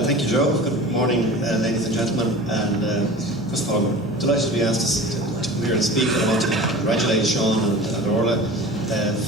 Thank you, Joe. Good morning, ladies and gentlemen. And first of all, I'm delighted to be asked to come here and speak. And I want to congratulate Sean and Orla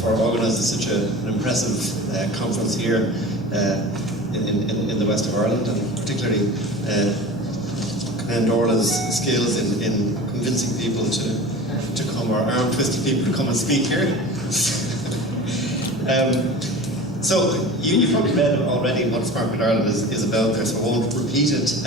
for organising such an impressive conference here in the west of Ireland, and particularly commend Orla's skills in convincing people to come, or arm-twisting people to come and speak here. So you've probably read already what Smart Grid Ireland is about there, so I won't repeat it,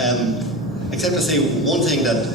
except to say one thing that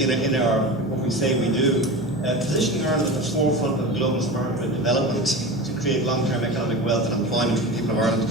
in our what we say we do, positioning Ireland at the forefront of global smart grid development to create long-term economic wealth and employment for the people of Ireland.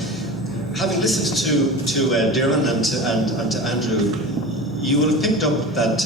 Having listened to Darren and to Andrew, you will have picked up that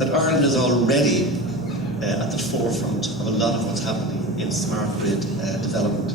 Ireland is already at the forefront of a lot of what's happening in smart grid development.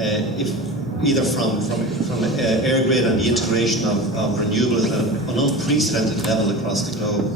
If either from air grid and the integration of renewables at an unprecedented level across the globe,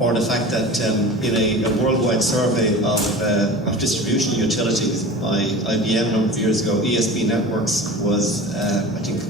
or the fact that in a worldwide survey of distribution utilities by IBM a number of years ago, ESB Networks was, I think,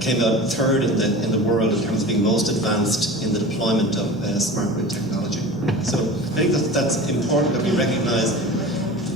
came out third in the world in terms of being most advanced in the deployment of smart grid technology. So I think that's important that we recognise.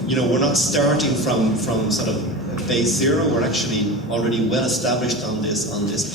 We're not starting from sort of base zero. We're actually already well established on this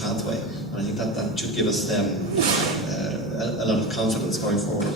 pathway, and I think that should give us a lot of confidence going forward.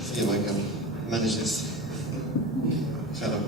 See if I can manage this fellow.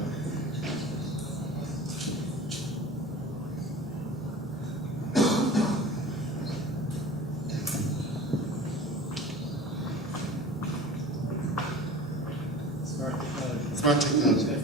Smart technology.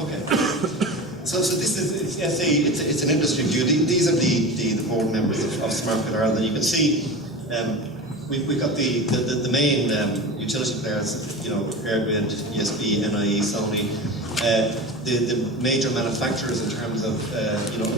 Okay. So this is it's an industry view. These are the board members of Smart Grid Ireland. You can see we've got the main utility players. Airgrid, ESB, NIE, Sony. The major manufacturers in terms of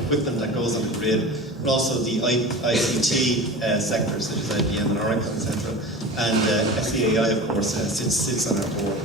equipment that goes on the grid, but also the ICT sectors such as IBM and Oracle, etc. And FEAI, of course, sits on our board.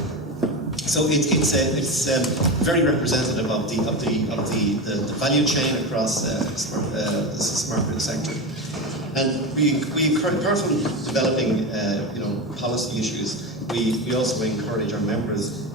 So it's very representative of the value chain across the smart grid sector. And we apart from developing policy issues, we also encourage our members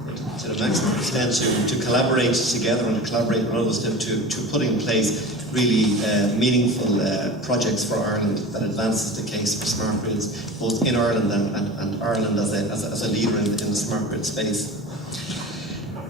to the maximum extent to collaborate together and to collaborate with others to put in place really meaningful projects for Ireland that advances the case for smart grids, both in Ireland and Ireland as a leader in the smart grid space.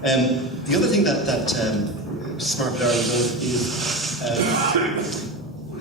The other thing that Smart Grid Ireland does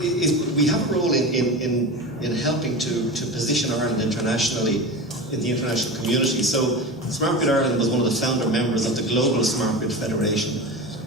is we have a role in helping to position Ireland internationally in the international community. So Smart Grid Ireland was one of the founder members of the Global Smart Grid Federation,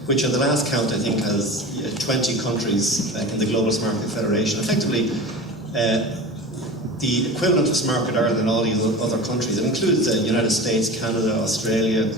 which at the last count I think has 20 countries in the Global Smart Grid Federation. Effectively, the equivalent of Smart Grid Ireland in all these other countries. It includes the United States, Canada, Australia,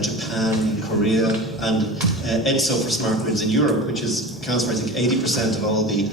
Japan, Korea, and EDSO for smart grids in Europe, which accounts for I think 80% of all the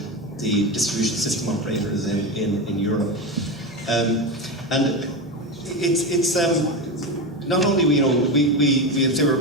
distribution system operators in Europe. And it's not only they were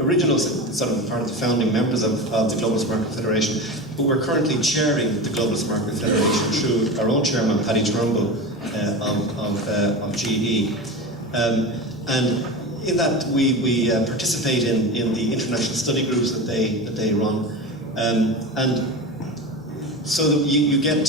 original sort of part of the founding members of the Global Smart Grid Federation, but we're currently chairing the Global Smart Grid Federation through our own chairman, Paddy Turnbull of GE, and in that we participate in the international study groups that they run, and so that you get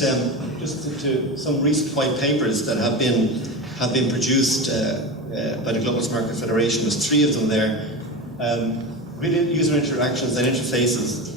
just to some recent white papers that have been produced by the Global Smart Grid Federation. There's 3 of them there. Really user interactions and interfaces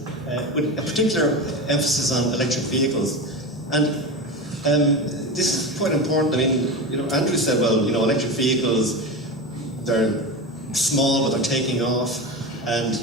with a particular emphasis on electric vehicles. And this is quite important. I mean, Andrew said, well, electric vehicles, they're small, but they're taking off, and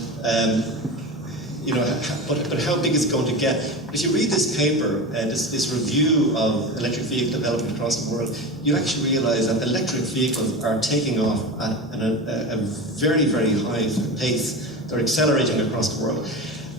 but how big is it going to get? If you read this paper, this review of electric vehicle development across the world, you actually realise that electric vehicles are taking off at a very, very high pace. They're accelerating across the world.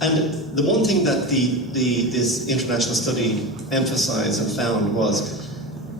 And the one thing that this international study emphasised and found was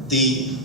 the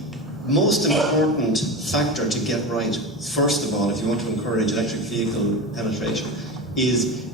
most important factor to get right, first of all, if you want to encourage electric vehicle penetration, is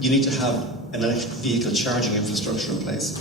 you need to have an electric vehicle charging infrastructure in place.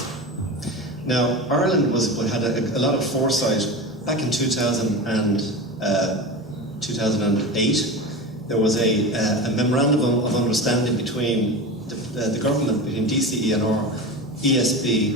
Now, Ireland had a lot of foresight. Back in 2008, there was a memorandum of understanding between the government, between DCENR, ESB,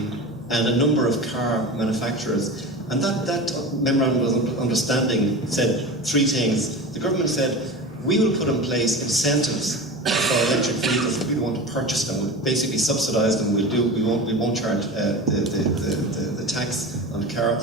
and a number of car manufacturers. And that memorandum of understanding said three things. The government said, we will put in place incentives for electric vehicles if we want to purchase them. We'll basically subsidise them. We won't charge the tax on Carrol.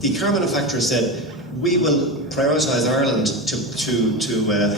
The car manufacturer said, we will prioritise Ireland to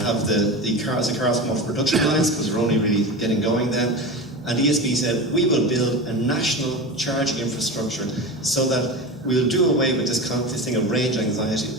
have the cars come off production lines, because we're only really getting going then. And ESB said, we will build a national charging infrastructure so that we'll do away with this thing of range anxiety.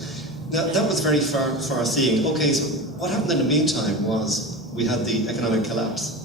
Now, that was very far-seeing. Okay, so what happened in the meantime was we had the economic collapse.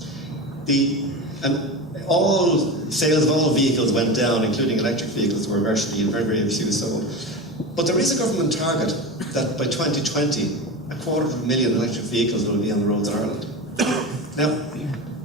All sales of all vehicles went down, including electric vehicles, were virtually very, very few sold. But there is a government target that by 2020, 250,000 electric vehicles will be on the roads in Ireland. Now,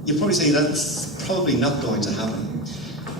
you probably say that's probably not going to happen.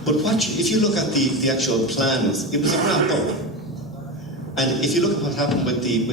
But if you look at the actual plans, it was a ramp up. And if you look at what happened with the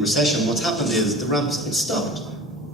recession, what's happened is the ramp stopped.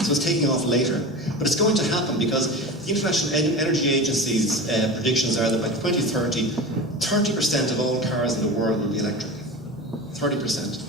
So it's taking off later. But it's going to happen because the International Energy Agency's predictions are that by 2030, 30% of all cars in the world will be electric. 30%.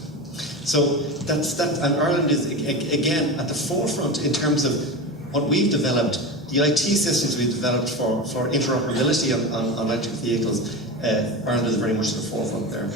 So that's that, and Ireland is again at the forefront in terms of what we've developed, the IT systems we've developed for interoperability on electric vehicles. Ireland is very much at the forefront there.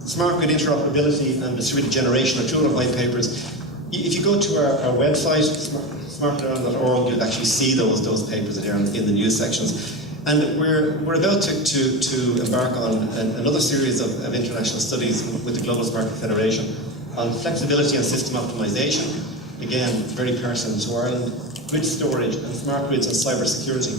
Smart grid interoperability and distributed generation are two other white papers. If you go to our website, smartgridireland.org, you'll actually see those papers there in the news sections. And we're about to embark on another series of international studies with the Global Smart Grid Federation on flexibility and system optimization. Again, very pertinent to Ireland. Grid storage and smart grids and cyber security.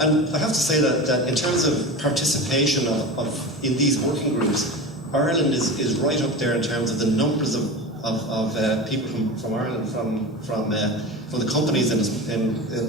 And I have to say that in terms of participation in these working groups, Ireland is right up there in terms of the numbers of people from Ireland, from the companies in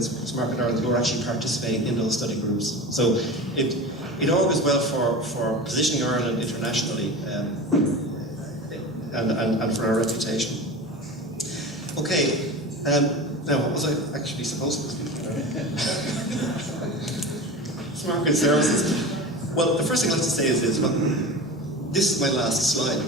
Smart Grid Ireland who are actually participating in those study groups. So it augurs well for positioning Ireland internationally and for our reputation. Okay, now what was I actually supposed to speak about? Smart Grid Services. Well, the first thing I'd like to say is this. Well, this is my last slide.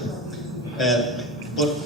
But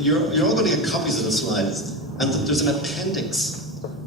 you're all going to get copies of the slides, and there's an appendix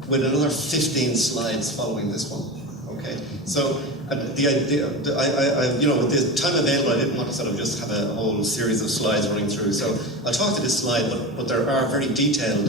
with another 15 slides following this one. Okay, so the idea, with the time available, I didn't want to sort of just have a whole series of slides running through. So I'll talk to this slide, but there are very detailed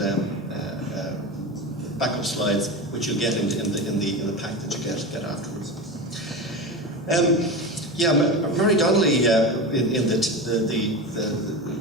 backup slides which you'll get in the pack that you get afterwards. Mary Donnelly in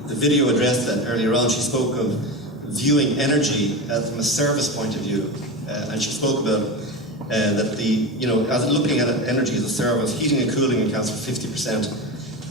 the video address that earlier on, she spoke of viewing energy from a service point of view, and she spoke about that as looking at energy as a service, heating and cooling accounts for 50%,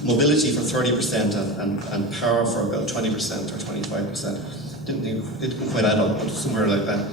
mobility for 30%, and power for about 20% or 25%. Didn't quite add up, but somewhere like that.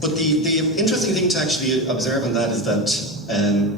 But the interesting thing to actually observe in that is that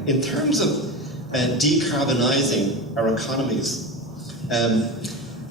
in terms of decarbonising our economies,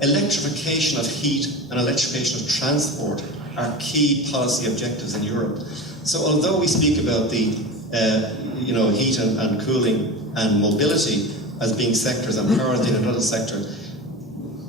electrification of heat and electrification of transport are key policy objectives in Europe. So although we speak about the heat and cooling and mobility as being sectors and power being another sector,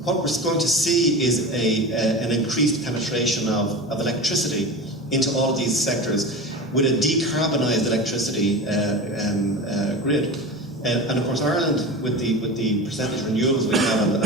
what we're going to see is an increased penetration of electricity into all of these sectors with a decarbonised electricity grid. And of course, Ireland, with the percentage renewables we have and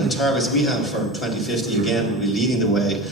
the targets we have for 2050, again, will be leading the way.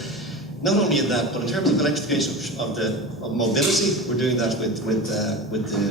Not only in that, but in terms of electrification of mobility, we're doing that with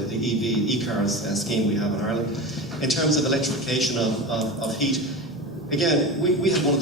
the e-cars scheme we have in Ireland. In terms of electrification of heat, again, we have one of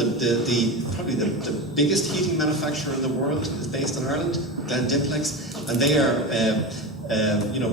probably the biggest heating manufacturer in the world is based in Ireland, Glen Dimplex, and they are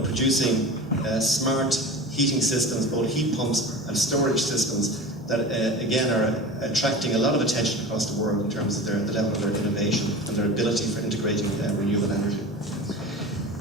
producing smart heating systems, both heat pumps and storage systems that again are attracting a lot of attention across the world in terms of the level of their innovation and their ability for integrating renewable energy.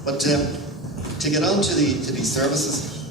But to get on to these services,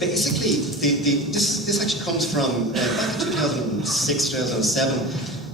basically this actually comes from back in 2006, 2007.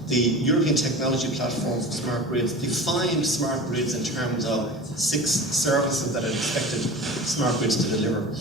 The European Technology Platform for Smart Grids defined smart grids in terms of 6 services that it expected smart grids to deliver.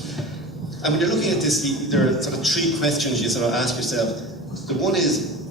And when you're looking at this, there are sort of 3 questions you sort of ask yourself. The one is,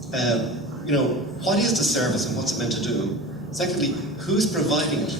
what is the service and what's it meant to do? Secondly, who's providing it?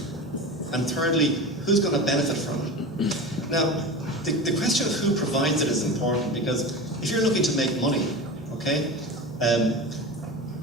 And thirdly, who's going to benefit from it? Now, the question of who provides it is important, because if you're looking to make money, okay,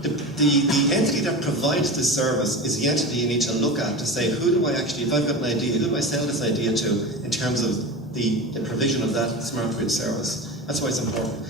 the entity that provides this service is the entity you need to look at to say, who do I actually, if I've got an idea, who do I sell this idea to in terms of the provision of that smart grid service? That's why it's important.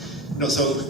So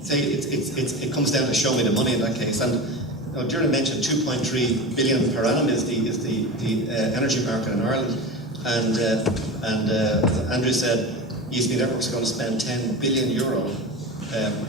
say it comes down to show me the money in that case. And Deirdre mentioned 2.3 billion per annum is the energy market in Ireland. And as Andrew said, ESB Networks are going to spend €10 billion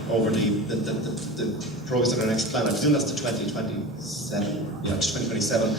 over the progress of our next plan. I presume that's to 2027. Yeah, to 2027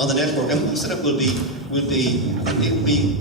on the network, and most of it will be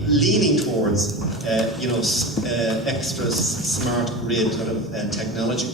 leaning towards extra smart grid sort of technology.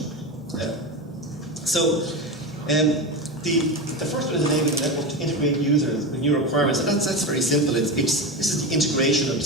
The first one is enabling the network to integrate users with new requirements, and that's very simple. This is the integration of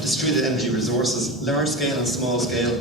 distributed energy resources, large scale and small scale,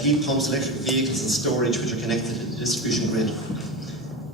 heat pumps, electric vehicles and storage which are connected to the distribution grid.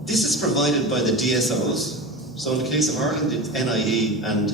This is provided by the DSOs. So in the case of Ireland, it's NIE and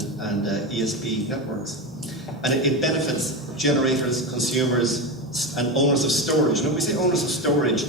ESB networks. And it benefits generators, consumers and owners of storage. Now when we say owners of storage,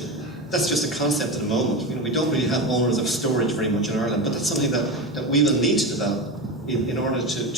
that's just a concept at the moment. We don't really have owners of storage very much in Ireland, but that's something that we will need to develop in order to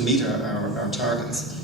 meet our targets.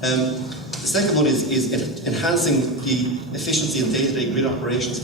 The second one is enhancing the efficiency in day-to-day grid operations.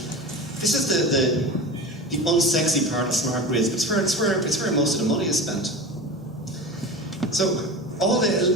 This is the unsexy part of smart grids, but it's where most of the money is spent. So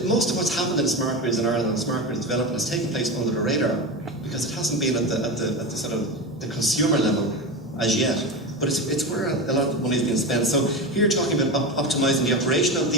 most of what's happened in smart grids in Ireland and smart grids development has taken place under the radar because it hasn't been at the sort of the consumer level as yet. But it's where a lot of the money is being spent. So here you're talking about optimizing the operation of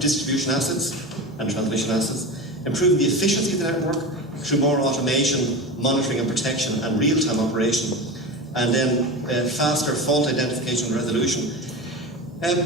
distribution assets and transmission assets, improving the efficiency of the network through more automation, monitoring and protection, and real-time operation, and then faster fault identification and resolution.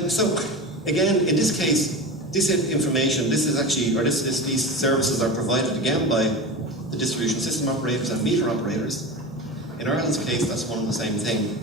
So again, in this case, this information, these services are provided again by the distribution system operators and meter operators. In Ireland's case, that's one and the same thing.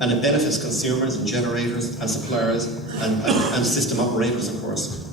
And it benefits consumers and generators and suppliers and system operators, of course.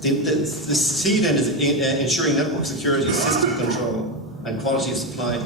The C then is ensuring network security, system control, and quality of supply.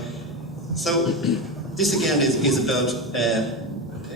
So this again is about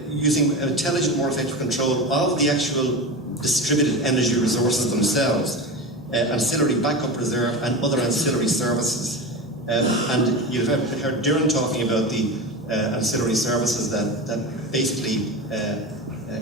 using intelligent, more effective control of the actual distributed energy resources themselves, ancillary backup reserve, and other ancillary services. And you've heard Duran talking about the ancillary services that basically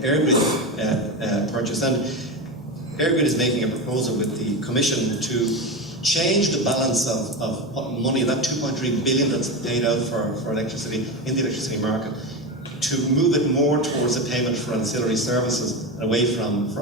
EirGrid purchased. And EirGrid is making a proposal with the Commission to change the balance of money, that 2.3 billion that's paid out for electricity in the electricity market, to move it more towards a payment for ancillary services and away from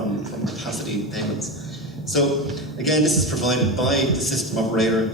capacity payments. So again, this is provided by the system operator,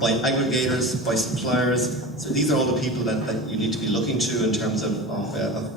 by aggregators, by suppliers. So these are all the people that you need to be looking to in terms of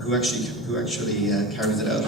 who actually carries it out.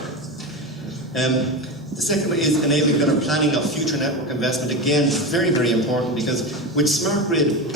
The second way is enabling better planning of future network investment. Again, very, very important, because with smart grid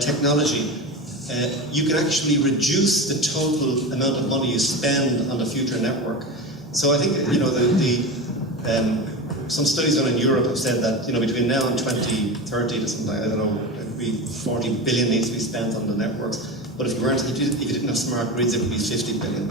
technology, you can actually reduce the total amount of money you spend on the future network. So I think some studies done in Europe have said that between now and 2030, or something, I don't know, it'd be 40 billion needs to be spent on the networks. But if you didn't have smart grids, it would be 50 billion.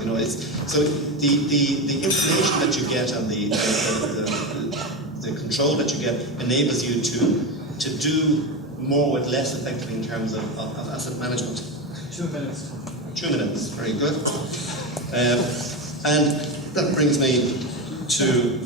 So the information that you get and the control that you get enables you to do more with less effectively in terms of asset management. 2 minutes. 2 minutes, very good. And that brings me to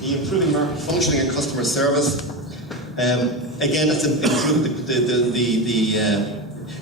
the improving market functioning and customer service. Again, that's improved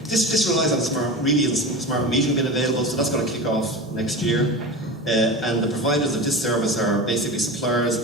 this relies on smart metering being available, so that's going to kick off next year. And the providers of this service are basically suppliers,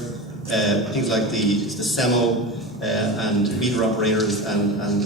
things like the SEMO and meter operators and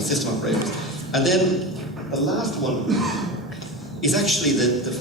system operators. And then the last one is actually the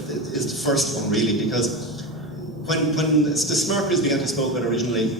first one, really, because when the smart grids began to be spoken about originally,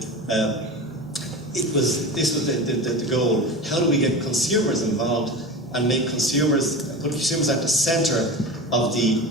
this was the goal. How do we get consumers involved and put consumers at the centre of the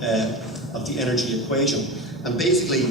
energy equation? And basically,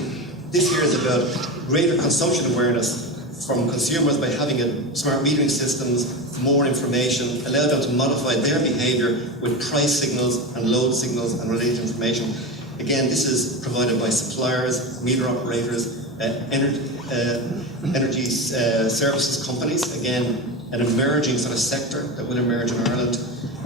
this year is about greater consumption awareness from consumers by having smart metering systems, more information, allow them to modify their behaviour with price signals and load signals and related information. Again, this is provided by suppliers, meter operators, energy services companies. Again, an emerging sort of sector that will emerge in Ireland.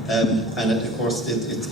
And of course, it's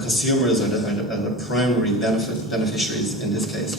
consumers are the primary beneficiaries in this case.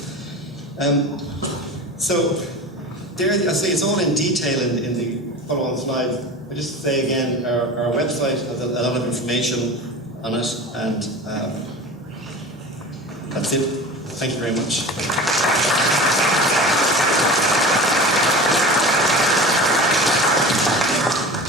So there, I say it's all in detail in the follow-on slides. I just say again, our website has a lot of information on it, and that's it. Thank you very much.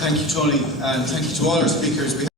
Thank you, Tony, and thank you to all our speakers.